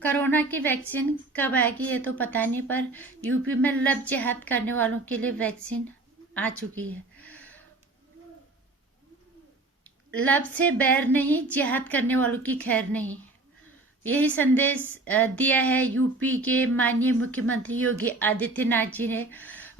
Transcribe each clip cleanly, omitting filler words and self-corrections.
Corona की vaccine कब आएगी ये तो पता नहीं, पर यूपी में लव जिहाद करने वालों के लिए वैक्सीन आ चुकी है। लव से बैर नहीं, जिहाद करने वालों की खैर नहीं, यही संदेश दिया है यूपी के माननीय मुख्यमंत्री योगी आदित्यनाथ जी ने।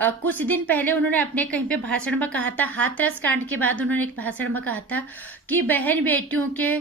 कुछ दिन पहले उन्होंने अपने कहीं पे भाषण में कहा था, हाथरस कांड के बाद उन्होंने एक भाषण में कहा था कि बहन बेटियों के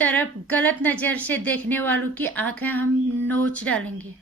तरफ गलत नज़र से देखने वालों की आंखें हम नोच डालेंगे।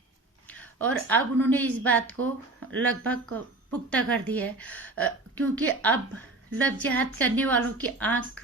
और अब उन्होंने इस बात को लगभग पुख्ता कर दिया है, क्योंकि अब लव जिहाद करने वालों की आंख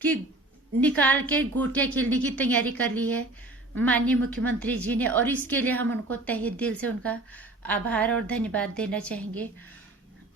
की निकाल के गोटियां खेलने की तैयारी कर ली है माननीय मुख्यमंत्री जी ने। और इसके लिए हम उनको तहे दिल से उनका आभार और धन्यवाद देना चाहेंगे।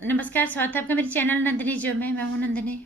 नमस्कार, स्वागत है आपका मेरे चैनल नंदिनी जो में। मैं हूं नंदिनी।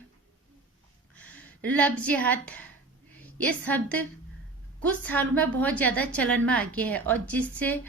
लव जिहाद ये शब्द कुछ सालों में बहुत ज़्यादा चलन में आ गया है, और जिससे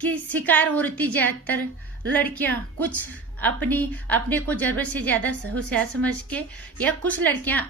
की शिकार हो रही थी ज़्यादातर लड़कियां, कुछ अपने को जरूरत से ज़्यादा होशियार समझ के, या कुछ लड़कियां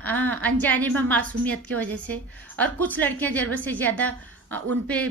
अनजाने में मासूमियत की वजह से, और कुछ लड़कियां जरूरत से ज़्यादा उन पे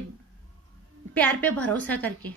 प्यार पे भरोसा करके।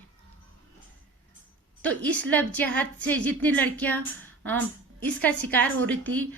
तो इस लव जिहाद से जितनी लड़कियां इसका शिकार हो रही थी,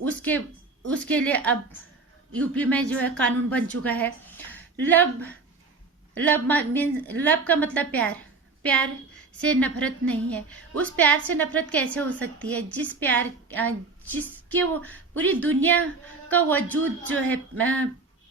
उसके उसके लिए अब यूपी में जो है कानून बन चुका है। लव लव मीन्स, लव का मतलब प्यार। प्यार से नफरत नहीं है। उस प्यार से नफरत कैसे हो सकती है जिस प्यार जिसके वो पूरी दुनिया का वजूद जो है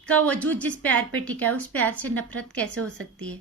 का वजूद जिस प्यार पे टिका है, उस प्यार से नफरत कैसे हो सकती है।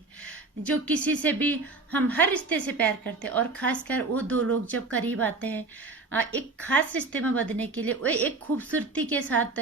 जो किसी से भी हम हर रिश्ते से प्यार करते हैं, और खासकर वो दो लोग जब करीब आते हैं एक खास रिश्ते में बदलने के लिए, वो एक खूबसूरती के साथ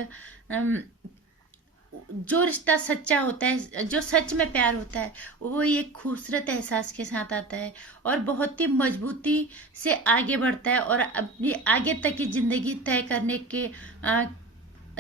जो रिश्ता सच्चा होता है, जो सच में प्यार होता है, वो एक खूबसूरत एहसास के साथ आता है और बहुत ही मजबूती से आगे बढ़ता है, और अपनी आगे तक की जिंदगी तय करने के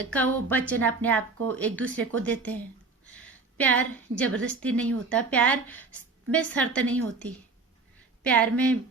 का वो वचन अपने आप को एक दूसरे को देते हैं। प्यार जबरदस्ती नहीं होता, प्यार में शर्त नहीं होती, प्यार में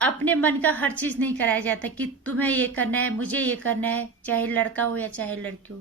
अपने मन का हर चीज नहीं कराया जाता कि तुम्हें ये करना है, मुझे ये करना है, चाहे लड़का हो या चाहे लड़की हो।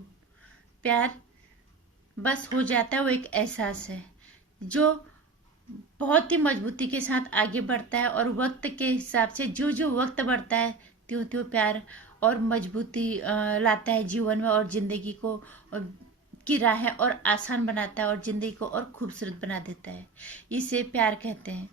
प्यार बस हो जाता है, वो एक एहसास है जो बहुत ही मजबूती के साथ आगे बढ़ता है, और वक्त के हिसाब से जो जो वक्त बढ़ता है त्यों त्यों प्यार और मजबूती लाता है जीवन में, और जिंदगी को की राहें और आसान बनाता है, और जिंदगी को और खूबसूरत बना देता है। इसे प्यार कहते हैं।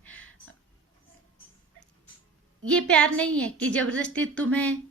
ये प्यार नहीं है कि जबरदस्ती तुम्हें,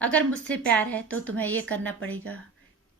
अगर मुझसे प्यार है तो तुम्हें ये करना पड़ेगा,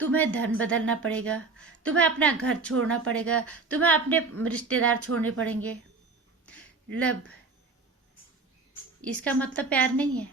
तुम्हें धर्म बदलना पड़ेगा, तुम्हें अपना घर छोड़ना पड़ेगा, तुम्हें अपने रिश्तेदार छोड़ने पड़ेंगे। लव, इसका मतलब प्यार नहीं है।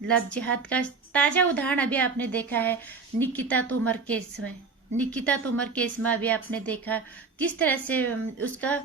लव जिहाद का ताज़ा उदाहरण अभी आपने देखा है निकिता तोमर केस में। निकिता तोमर केस में अभी आपने देखा किस तरह से उसका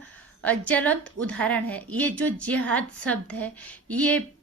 ज्वलंत उदाहरण है। ये जो जिहाद शब्द है, ये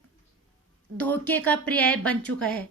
धोखे का पर्याय बन चुका है।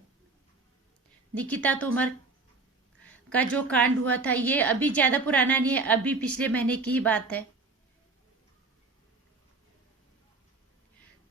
निकिता तोमर का जो कांड हुआ था, ये अभी ज्यादा पुराना नहीं है, अभी पिछले महीने की ही बात है।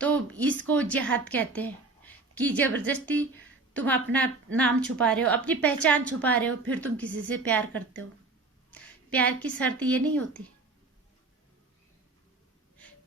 तो इसको जिहाद कहते हैं कि जबरदस्ती तुम अपना नाम छुपा रहे हो, अपनी पहचान छुपा रहे हो, फिर तुम किसी से प्यार करते हो। प्यार की शर्त ये नहीं होती,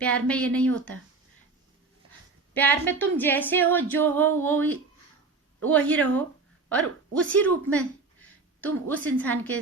प्यार में ये नहीं होता। प्यार में तुम जैसे हो, जो हो वो ही रहो, और उसी रूप में तुम उस इंसान के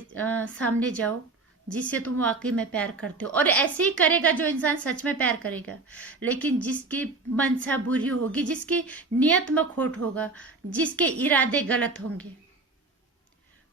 सामने जाओ जिससे तुम वाकई में प्यार करते हो। और ऐसे ही करेगा जो इंसान सच में प्यार करेगा। लेकिन जिसकी मनसा बुरी होगी, जिसकी नियत में खोट होगा, जिसके इरादे गलत होंगे,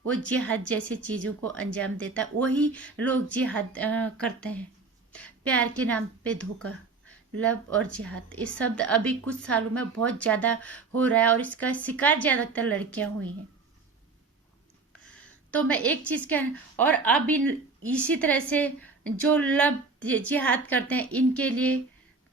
वो जिहाद जैसी चीजों को अंजाम देता, वही लोग जिहाद करते हैं। प्यार के नाम पे धोखा, लव और जिहाद, इस शब्द अभी कुछ सालों में बहुत ज्यादा हो रहा है, और इसका शिकार ज्यादातर लड़कियां हुई हैं। तो मैं एक चीज कह, और अब इसी तरह से जो लव जिहाद करते हैं, इनके लिए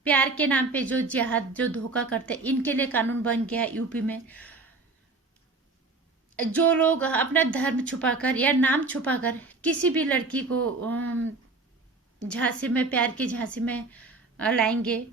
प्यार के नाम पे जो जिहाद, जो धोखा करते हैं, इनके लिए कानून बन गया है यूपी में। जो लोग अपना धर्म छुपाकर या नाम छुपाकर किसी भी लड़की को झांसे में, प्यार की झांसे में लाएंगे,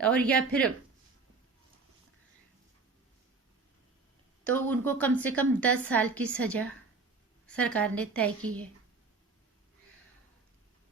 और या फिर तो उनको कम से कम 10 साल की सजा सरकार ने तय की है।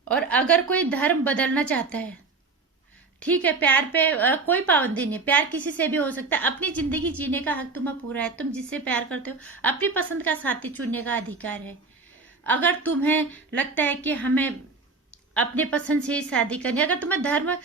और अगर कोई धर्म बदलना चाहता है, ठीक है, प्यार पे कोई पाबंदी नहीं, प्यार किसी से भी हो सकता है। अपनी जिंदगी जीने का हक तुम्हें पूरा है। तुम जिससे प्यार करते हो, अपनी पसंद का साथी चुनने का अधिकार है। अगर तुम्हें लगता है कि हमें अपने पसंद से ही शादी करनी है, अगर तुम्हें धर्म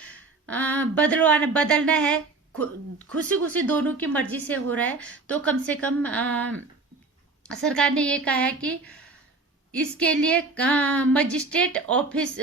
बदलना है, खुशी खुशी दोनों की मर्जी से हो रहा है, तो कम से कम सरकार ने ये कहा है कि इसके लिए मजिस्ट्रेट ऑफिस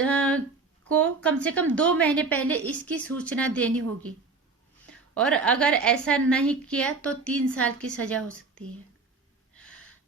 को कम से कम 2 महीने पहले इसकी सूचना देनी होगी, और अगर ऐसा नहीं किया तो 3 साल की सजा हो सकती है।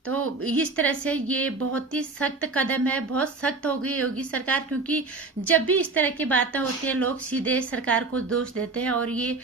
तो इस तरह से ये बहुत ही सख्त कदम है, बहुत सख्त हो गई योगी सरकार, क्योंकि जब भी इस तरह की बातें होती हैं लोग सीधे सरकार को दोष देते हैं। और ये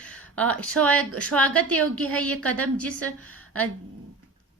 स्वागत योग्य है ये कदम,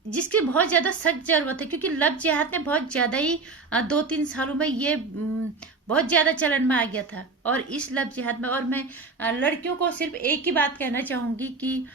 जिसकी बहुत ज्यादा सख्त जरूरत है, क्योंकि लव जिहाद ने बहुत ज्यादा ही 2-3 सालों में ये बहुत ज्यादा चलन में आ गया था। और इस लव जिहाद में, और मैं लड़कियों को सिर्फ एक ही बात कहना चाहूंगी कि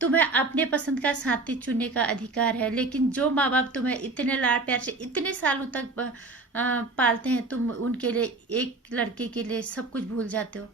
तुम्हें अपने पसंद का साथी चुनने का अधिकार है, लेकिन जो माँ बाप तुम्हें इतने लाड प्यार से इतने सालों तक पालते हैं, तुम उनके लिए, एक लड़के के लिए सब कुछ भूल जाते हो,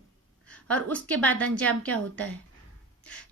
और उसके बाद अंजाम क्या होता है।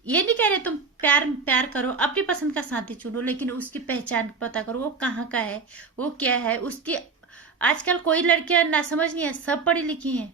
ये नहीं कह रहे तुम प्यार करो, अपनी पसंद का साथी चुनो, लेकिन उसकी पहचान पता करो, वो कहाँ का है, वो क्या है उसकी। आजकल कोई लड़कियां ना समझ नहीं है, सब पढ़ी लिखी हैं।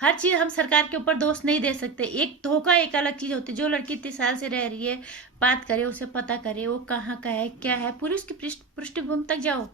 हर चीज हम सरकार के ऊपर दोष नहीं दे सकते। एक धोखा एक अलग चीज होती है। जो लड़की 30 साल से रह रही है, बात करे, उसे पता करे वो कहाँ का है, क्या है, पूरी उसकी पृष्ठभूमि तक जाओ।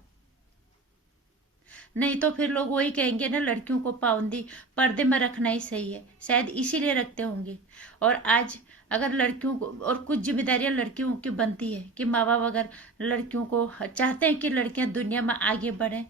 नहीं तो फिर लोग वही कहेंगे ना, लड़कियों को पाबंदी, पर्दे में रखना ही सही है, शायद इसीलिए रखते होंगे। और आज अगर लड़कियों को, और कुछ जिम्मेदारियां लड़कियों की बनती है कि माँ बाप अगर लड़कियों को चाहते हैं कि लड़कियां दुनिया में आगे बढ़ें,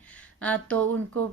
तो उनको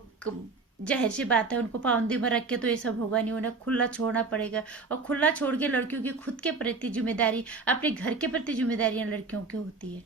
जाहिर सी बात है, उनको पाबंदी में रख के तो ये सब होगा नहीं, उन्हें खुला छोड़ना पड़ेगा। और खुला छोड़ के लड़कियों की खुद के प्रति जिम्मेदारी, अपने घर के प्रति जिम्मेदारियां लड़कियों की होती है।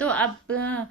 तो अब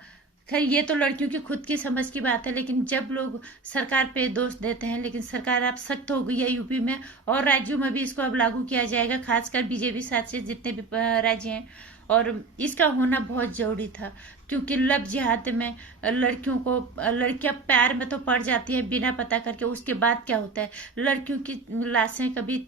खैर ये तो लड़कियों की खुद की समझ की बात है, लेकिन जब लोग सरकार पे दोष देते हैं, लेकिन सरकार अब सख्त हो गई है यूपी में, और राज्यों में भी इसको अब लागू किया जाएगा, खासकर बीजेपी शासित जितने भी राज्य हैं। और इसका होना बहुत जरूरी था, क्योंकि लव जिहाद में लड़कियां प्यार में तो पड़ जाती है बिना पता करके, उसके बाद क्या होता है, लड़कियों की लाशें कभी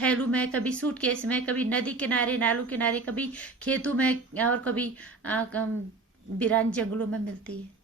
थैलू में, कभी सूटकेस में, कभी नदी किनारे, नालों किनारे, कभी खेतों में, और कभी वीरान जंगलों में मिलती है।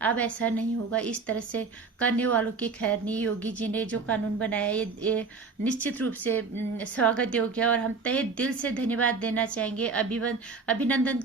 अब ऐसा नहीं होगा। इस तरह से करने वालों की खैर नहीं। योगी जी ने जो कानून बनाया है, ये निश्चित रूप से स्वागत योग्य है, और हम तहे दिल से धन्यवाद देना चाहेंगे, अभिनंदन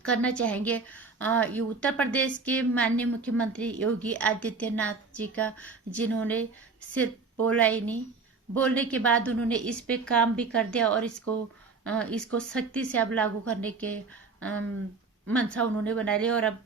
करना चाहेंगे ये उत्तर प्रदेश के माननीय मुख्यमंत्री योगी आदित्यनाथ जी का, जिन्होंने सिर्फ बोला ही नहीं, बोलने के बाद उन्होंने इस पे काम भी कर दिया, और इसको सख्ती से अब लागू करने के मंशा उन्होंने बना लिया। और अब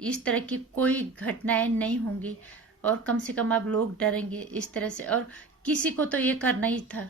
इस तरह की कोई घटनाएं नहीं होंगी, और कम से कम अब लोग डरेंगे इस तरह से। और किसी को तो ये करना ही था।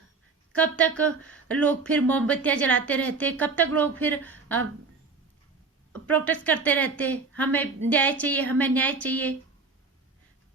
कब तक लोग फिर मोमबत्तियां जलाते रहते, कब तक लोग फिर प्रोटेस्ट करते रहते, हमें न्याय चाहिए, हमें न्याय चाहिए।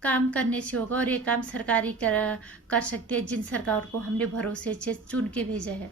काम करने से होगा, और ये काम सरकार ही कर सकती है, जिन सरकार को हमने भरोसे से चुन के भेजा है,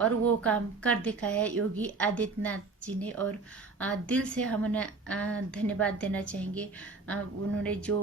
और वो काम कर दिखाया है योगी आदित्यनाथ जी ने। और दिल से हम उन्हें धन्यवाद देना चाहेंगे। उन्होंने जो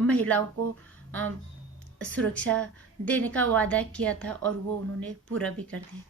महिलाओं को सुरक्षा देने का वादा किया था, और वो उन्होंने पूरा भी कर दिया।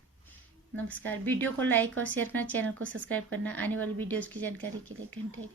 नमस्कार। वीडियो को लाइक और शेयर करना, चैनल को सब्सक्राइब करना, आने वाली वीडियोस की जानकारी के लिए घंटे